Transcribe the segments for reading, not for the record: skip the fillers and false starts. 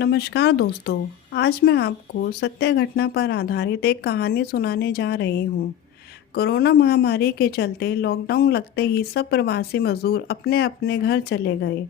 नमस्कार दोस्तों। आज मैं आपको सत्य घटना पर आधारित एक कहानी सुनाने जा रही हूँ। कोरोना महामारी के चलते लॉकडाउन लगते ही सब प्रवासी मजदूर अपने अपने घर चले गए।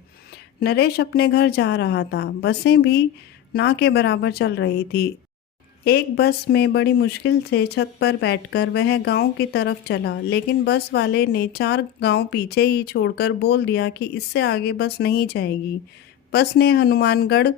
नरेश अपने घर जा रहा था। बसें भी ना के बराबर चल रही थी। एक बस में बड़ी मुश्किल से छत पर बैठकर वह गांव की तरफ चला, लेकिन बस वाले ने 4 गांव पीछे ही छोड़कर बोल दिया कि इससे आगे बस नहीं जाएगी। बस ने हनुमानगढ़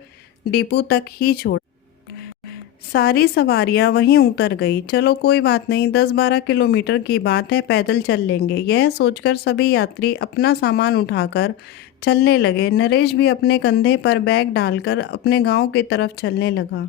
डिपो तक ही छोड़ा। सारी सवारियां वहीं उतर गई। चलो कोई बात नहीं, 10-12 किलोमीटर की बात है, पैदल चल लेंगे। यह सोचकर सभी यात्री अपना सामान उठाकर चलने लगे। नरेश भी अपने कंधे पर बैग डालकर अपने गांव की तरफ चलने लगा।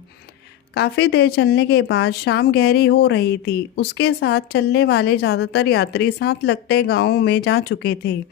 काफ़ी देर चलने के बाद शाम गहरी हो रही थी। उसके साथ चलने वाले ज़्यादातर यात्री साथ लगते गाँव में जा चुके थे।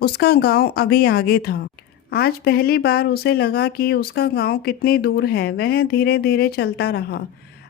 उसका गांव अभी आगे था। आज पहली बार उसे लगा कि उसका गांव कितनी दूर है। वह धीरे धीरे चलता रहा।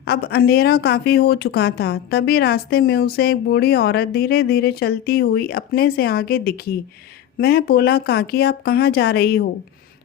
अब अंधेरा काफ़ी हो चुका था। तभी रास्ते में उसे एक बूढ़ी औरत धीरे धीरे चलती हुई अपने से आगे दिखी। वह बोला, काकी आप कहाँ जा रही हो?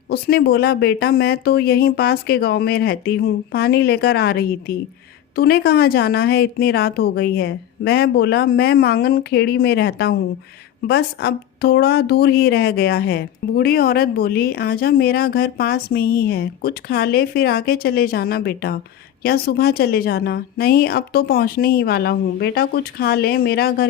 उसने बोला, बेटा मैं तो यहीं पास के गांव में रहती हूँ, पानी लेकर आ रही थी। तूने कहाँ जाना है, इतनी रात हो गई है? वह बोला, मैं मांगन खेड़ी में रहता हूँ, बस अब थोड़ा दूर ही रह गया है। बूढ़ी औरत बोली, आजा, मेरा घर पास में ही है, कुछ खा ले फिर आगे चले जाना बेटा, या सुबह चले जाना। नहीं, अब तो पहुँचने ही वाला हूँ बेटा, कुछ खा ले, मेरा घर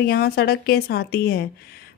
यहाँ सड़क के साथ ही है।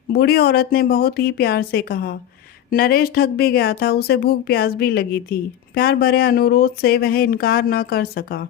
बूढ़ी औरत ने बहुत ही प्यार से कहा। नरेश थक भी गया था, उसे भूख प्यास भी लगी थी। प्यार भरे अनुरोध से वह इनकार न कर सका।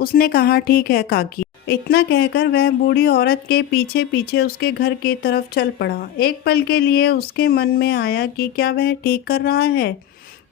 उसने कहा, ठीक है काकी। इतना कहकर वह बूढ़ी औरत के पीछे पीछे उसके घर की तरफ चल पड़ा। एक पल के लिए उसके मन में आया कि क्या वह ठीक कर रहा है,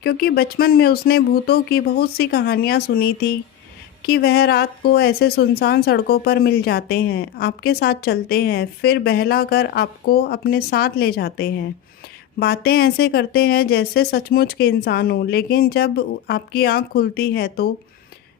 क्योंकि बचपन में उसने भूतों की बहुत सी कहानियाँ सुनी थी कि वह रात को ऐसे सुनसान सड़कों पर मिल जाते हैं, आपके साथ चलते हैं, फिर बहला कर आपको अपने साथ ले जाते हैं, बातें ऐसे करते हैं जैसे सचमुच के इंसान हो, लेकिन जब आपकी आंख खुलती है तो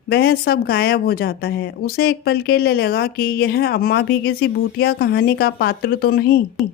वह सब गायब हो जाता है। उसे एक पल के लिए लगा कि यह अम्मा भी किसी भूतिया कहानी का पात्र तो नहीं।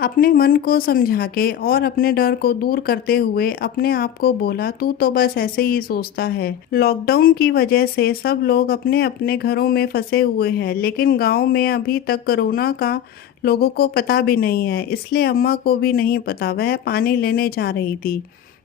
अपने मन को समझा के और अपने डर को दूर करते हुए अपने आप को बोला, तू तो बस ऐसे ही सोचता है। लॉकडाउन की वजह से सब लोग अपने अपने घरों में फंसे हुए हैं, लेकिन गांव में अभी तक कोरोना का लोगों को पता भी नहीं है, इसलिए अम्मा को भी नहीं पता। वह पानी लेने जा रही थी।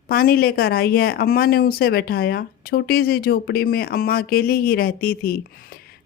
पानी लेकर आई है। अम्मा ने उसे बैठाया। छोटी सी झोपड़ी में अम्मा अकेली ही रहती थी,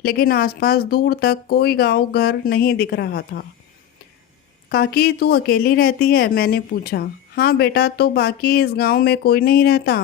लेकिन आसपास दूर तक कोई गांव घर नहीं दिख रहा था। काकी तू अकेली रहती है? मैंने पूछा। हाँ बेटा, तो बाकी इस गांव में कोई नहीं रहता?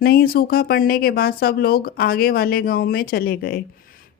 नहीं, सूखा पड़ने के बाद सब लोग आगे वाले गांव में चले गए,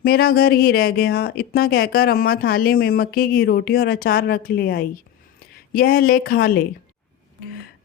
मेरा घर ही रह गया। इतना कहकर अम्मा थाली में मक्की की रोटी और अचार रख ले आई। यह ले, खा ले।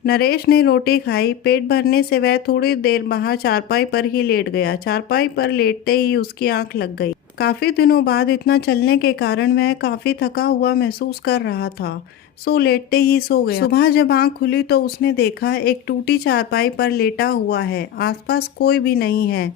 नरेश ने रोटी खाई। पेट भरने से वह थोड़ी देर बाहर चारपाई पर ही लेट गया। चारपाई पर लेटते ही उसकी आंख लग गई। काफ़ी दिनों बाद इतना चलने के कारण वह काफ़ी थका हुआ महसूस कर रहा था, सो लेटते ही सो गया। सुबह जब आंख खुली तो उसने देखा एक टूटी चारपाई पर लेटा हुआ है, आसपास कोई भी नहीं है।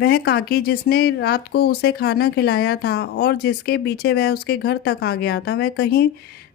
वह काकी जिसने रात को उसे खाना खिलाया था और जिसके पीछे वह उसके घर तक आ गया था, वह कहीं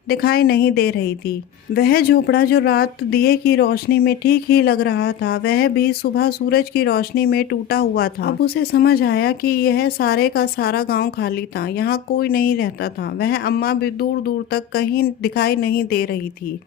दिखाई नहीं दे रही थी। वह झोपड़ा जो रात दिए की रोशनी में ठीक ही लग रहा था, वह भी सुबह सूरज की रोशनी में टूटा हुआ था। अब उसे समझ आया कि यह सारे का सारा गांव खाली था, यहाँ कोई नहीं रहता था। वह अम्मा भी दूर दूर तक कहीं दिखाई नहीं दे रही थी।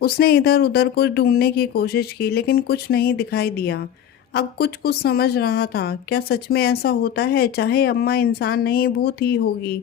उसने इधर उधर कुछ ढूंढने की कोशिश की, लेकिन कुछ नहीं दिखाई दिया। अब कुछ कुछ समझ रहा था, क्या सच में ऐसा होता है? चाहे अम्मा इंसान नहीं, भूत ही होगी,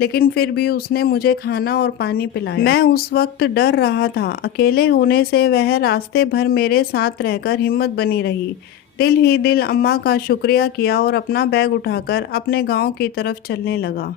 लेकिन फिर भी उसने मुझे खाना और पानी पिलाया। मैं उस वक्त डर रहा था। अकेले होने से वह रास्ते भर मेरे साथ रहकर हिम्मत बनी रही। दिल ही दिल अम्मा का शुक्रिया किया और अपना बैग उठाकर अपने गांव की तरफ चलने लगा।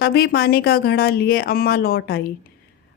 तभी पानी का घड़ा लिए अम्मा लौट आई।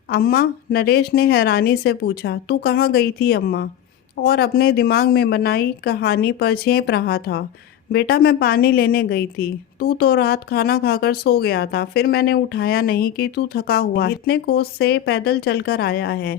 अम्मा? नरेश ने हैरानी से पूछा। तू कहाँ गई थी अम्मा? और अपने दिमाग में बनाई कहानी पर झेप रहा था। बेटा मैं पानी लेने गई थी, तू तो रात खाना खाकर सो गया था, फिर मैंने उठाया नहीं कि तू थका हुआ इतने कोस से पैदल चलकर आया है।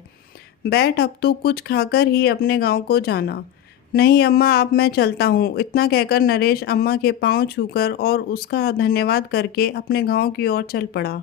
बैठ, अब तू कुछ खाकर ही अपने गांव को जाना। नहीं अम्मा, अब मैं चलता हूँ। इतना कहकर नरेश अम्मा के पाँव छूकर और उसका धन्यवाद करके अपने गांव की ओर चल पड़ा।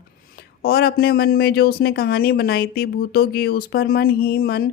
और अपने मन में जो उसने कहानी बनाई थी भूतों की, उस पर मन ही मन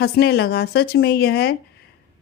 हंसने लगा। सच में यह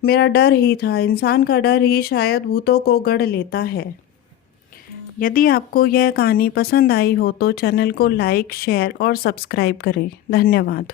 मेरा डर ही था, इंसान का डर ही शायद भूतों को गढ़ लेता है। यदि आपको यह कहानी पसंद आई हो तो चैनल को लाइक, शेयर और सब्सक्राइब करें। धन्यवाद।